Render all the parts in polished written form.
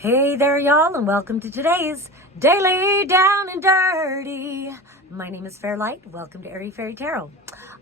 Hey there, y'all, and welcome to today's Daily Down and Dirty. My name is Fairlight. Welcome to Airy Fairy Tarot.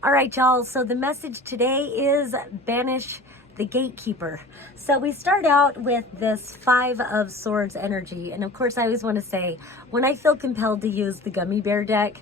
All right, y'all, so the message today is Banish the Gatekeeper. So we start out with this Five of Swords energy, and of course I always want to say, when I feel compelled to use the Gummy Bear deck,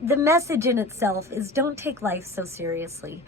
the message in itself is don't take life so seriously.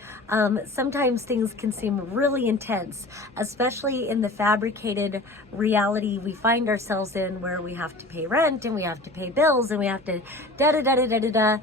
Sometimes things can seem really intense, especially in the fabricated reality we find ourselves in, where we have to pay rent and we have to pay bills and we have to da-da-da-da-da-da-da.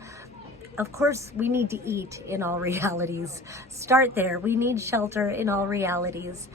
Of course, we need to eat in all realities. Start there. We need shelter in all realities.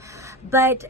But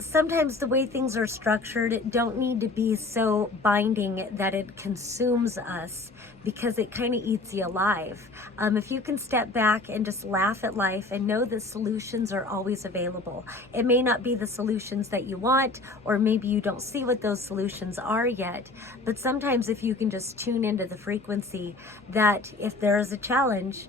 sometimes the way things are structured don't need to be so binding that it consumes us, because it kind of eats you alive. If you can step back and just laugh at life and know the solutions are always available. It may not be the solutions that you want, or maybe you don't see what those solutions are yet, but sometimes if you can just tune into the frequency that if there is a challenge,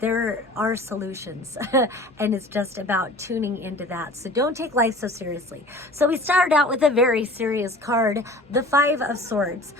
there are solutions and it's just about tuning into that. So don't take life so seriously. So we started out with a very serious card, the Five of Swords.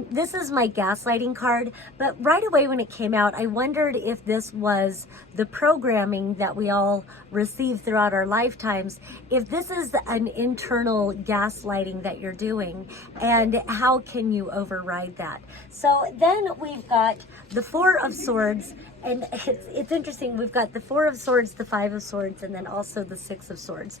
This is my gaslighting card, but right away when it came out, I wondered if this was the programming that we all receive throughout our lifetimes, if this is an internal gaslighting that you're doing, and how can you override that? So then we've got the Four of Swords. And it's interesting, we've got the Four of Swords, the Five of Swords, and then also the Six of Swords.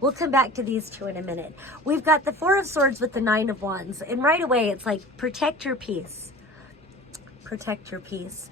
We'll come back to these two in a minute. We've got the Four of Swords with the Nine of Wands, and right away it's like, protect your peace. Protect your peace.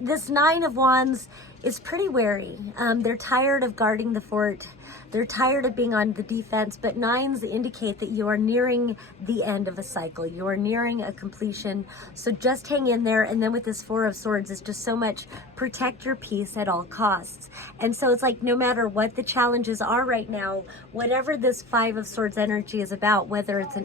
This Nine of Wands is pretty wary. They're tired of guarding the fort. They're tired of being on the defense, but nines indicate that you are nearing the end of a cycle. You are nearing a completion. So just hang in there. And then with this Four of Swords, it's just so much protect your peace at all costs. And so it's like, no matter what the challenges are right now, whatever this Five of Swords energy is about, whether it's an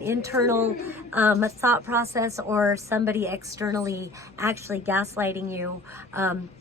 internal thought process or somebody externally actually gaslighting you,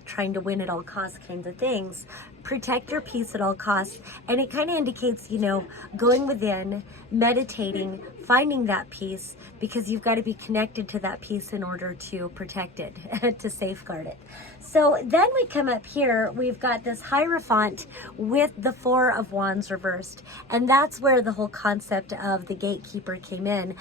trying to win at all costs kinds of things, protect your peace at all costs. And it kind of indicates, you know, going within, meditating, finding that peace, because you've got to be connected to that peace in order to protect it, to safeguard it. So then we come up here, we've got this Hierophant with the Four of Wands reversed. And that's where the whole concept of the gatekeeper came in.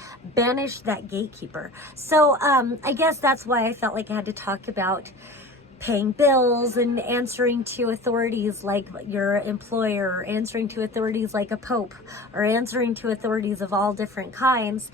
Banish that gatekeeper. So I guess that's why I felt like I had to talk about paying bills and answering to authorities like your employer, or answering to authorities like a pope, or answering to authorities of all different kinds.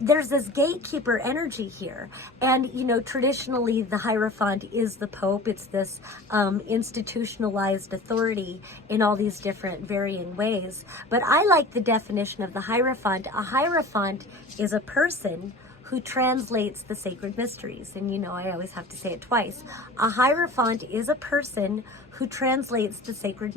There's this gatekeeper energy here. And, you know, traditionally the Hierophant is the pope. It's this institutionalized authority in all these different varying ways. But I like the definition of the Hierophant. A Hierophant is a person who translates the sacred mysteries. And you know, I always have to say it twice. A Hierophant is a person who translates the sacred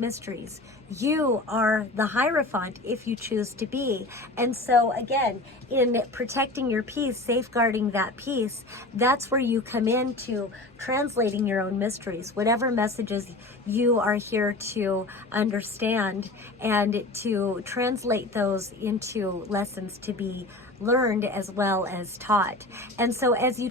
mysteries. You are the Hierophant if you choose to be. And so again, in protecting your peace, safeguarding that peace, that's where you come into translating your own mysteries, whatever messages you are here to understand, and to translate those into lessons to be learned as well as taught. And so as you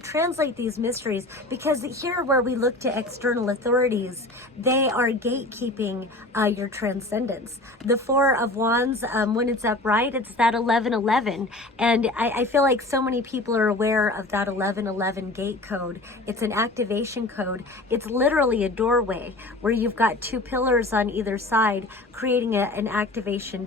translate these mysteries, because here where we look to external authorities, they are gatekeeping your transcendence. The Four of Wands, when it's upright, it's that 1111. And I feel like so many people are aware of that 1111 gate code. It's an activation code. It's literally a doorway where you've got two pillars on either side, creating an activation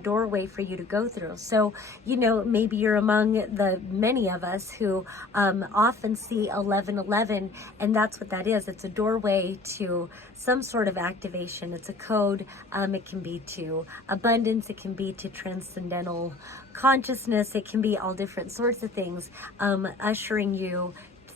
doorway for you to go through. So, you know, maybe you're among the many of us who often see 1111, and that's what that is. It's a doorway to some sort of activation. It's a code. It can be to abundance. It can be to transcendental consciousness. It can be all different sorts of things, ushering you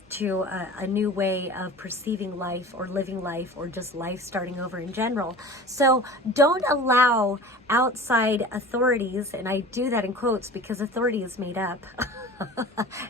to a new way of perceiving life, or living life, or just life starting over in general. So don't allow outside authorities, and I do that in quotes because authority is made up.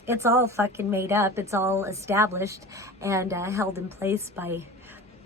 It's all fucking made up. It's all established and held in place by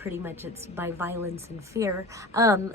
pretty much it's by violence and fear.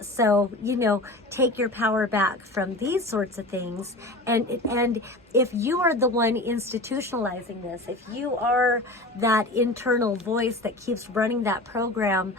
So, you know, take your power back from these sorts of things. And if you are the one institutionalizing this, if you are that internal voice that keeps running that program,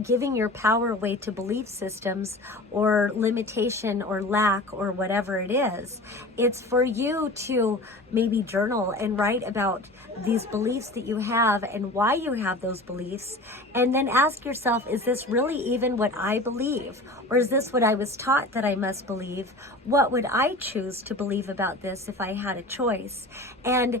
giving your power away to belief systems or limitation or lack or whatever it is, it's for you to maybe journal and write about these beliefs that you have and why you have those beliefs, and then ask yourself, is this really even what I believe? Or is this what I was taught that I must believe? What would I choose to believe about this if I had a choice? And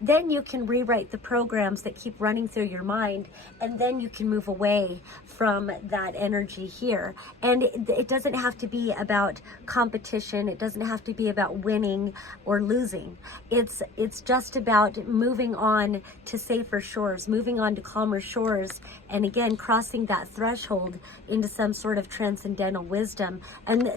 then you can rewrite the programs that keep running through your mind, and then you can move away from that energy here. And it doesn't have to be about competition. It doesn't have to be about winning or losing. It's just about moving on to safer shores, moving on to calmer shores, and again, crossing that threshold into some sort of transcendental wisdom. And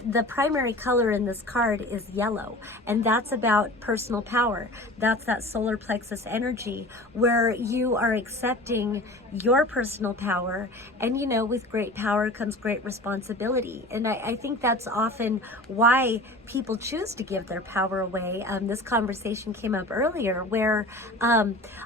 the primary color in this card is yellow, and that's about personal power. That's that solar plexus energy where you are accepting your personal power, and you know, with great power comes great responsibility. And I think that's often why people choose to give their power away. This conversation came up earlier where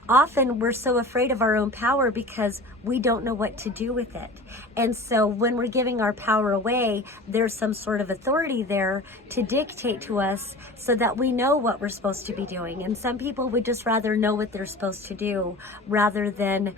often we're so afraid of our own power because we don't know what to do with it. And so when we're giving our power away, there's some sort of authority there to dictate to us so that we know what we're supposed to be doing. And some people would just rather know what they're supposed to do rather than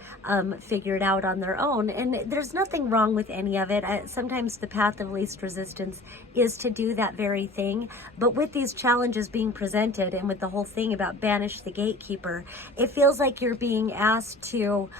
figure it out on their own. And there's nothing wrong with any of it. Sometimes the path of least resistance is to do that very thing. But with these challenges being presented, and with the whole thing about Banish the Gatekeeper, it feels like you're being asked to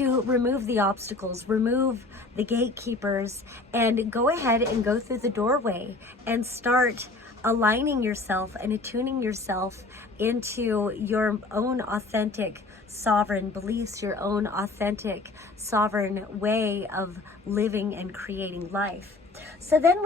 remove the obstacles, remove the gatekeepers, and go ahead and go through the doorway and start aligning yourself and attuning yourself into your own authentic sovereign beliefs, your own authentic sovereign way of living and creating life. So then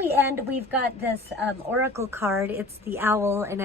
we've got this oracle card. It's the owl, and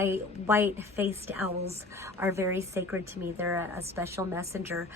white-faced owls are very sacred to me. They're a special messenger.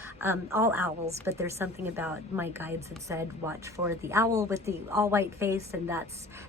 All owls, but there's something about my guides that said, watch for the owl with the all-white face, and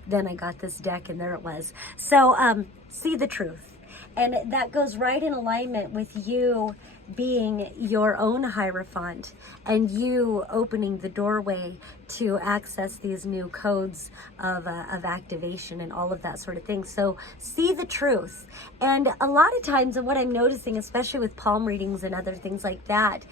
then I got this deck, and there it was. So see the truth. And that goes right in alignment with you being your own Hierophant and you opening the doorway to access these new codes of activation and all of that sort of thing. So see the truth. And a lot of times, and what I'm noticing, especially with palm readings and other things like that,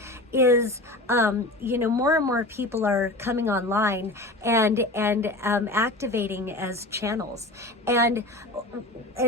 is more and more people are coming online and activating as channels. And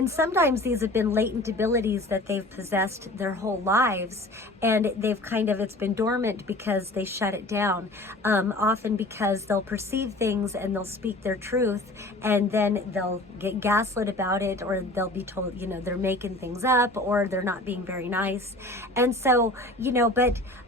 sometimes these have been latent abilities that they've possessed their whole lives, and it's been dormant because they shut it down, often because they'll perceive things and they'll speak their truth, and then they'll get gaslit about it, or they'll be told, they're making things up, or they're not being very nice. And so,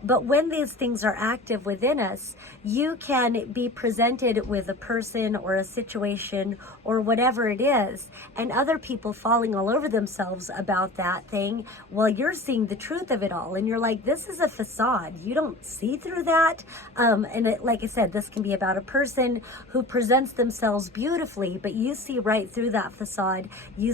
but when these things are active within us, you can be presented with a person or a situation or whatever it is, and other people falling all over themselves about that thing while you're seeing the truth of it all. And you're like, this is a facade. You don't see through that. Like I said, this can be about a person who presents themselves beautifully, but you see right through that facade. You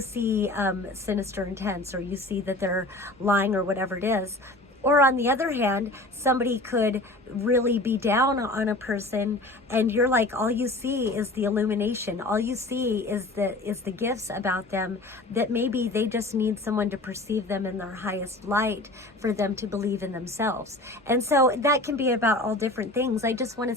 see sinister intents, or you see that they're lying or whatever it is. Or on the other hand, somebody could really be down on a person, and you're like, all you see is the illumination. All you see is the gifts about them, that maybe they just need someone to perceive them in their highest light for them to believe in themselves. And so that can be about all different things. I just want to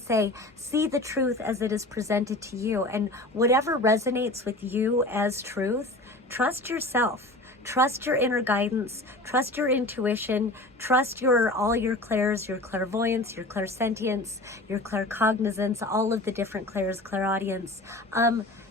say, see the truth as it is presented to you, and whatever resonates with you as truth, trust yourself. Trust your inner guidance, trust your intuition, trust all your clairs, your clairvoyance, your clairsentience, your claircognizance, all of the different clairs, clairaudience.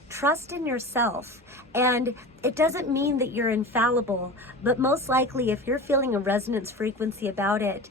Trust in yourself. And it doesn't mean that you're infallible, but most likely if you're feeling a resonance frequency about it,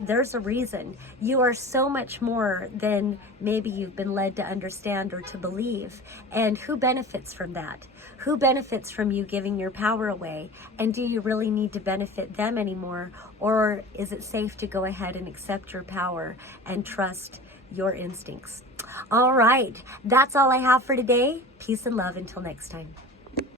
there's a reason. You are so much more than maybe you've been led to understand or to believe. And who benefits from that? Who benefits from you giving your power away? And do you really need to benefit them anymore? Or is it safe to go ahead and accept your power and trust your instincts. All right, that's all I have for today. Peace and love until next time.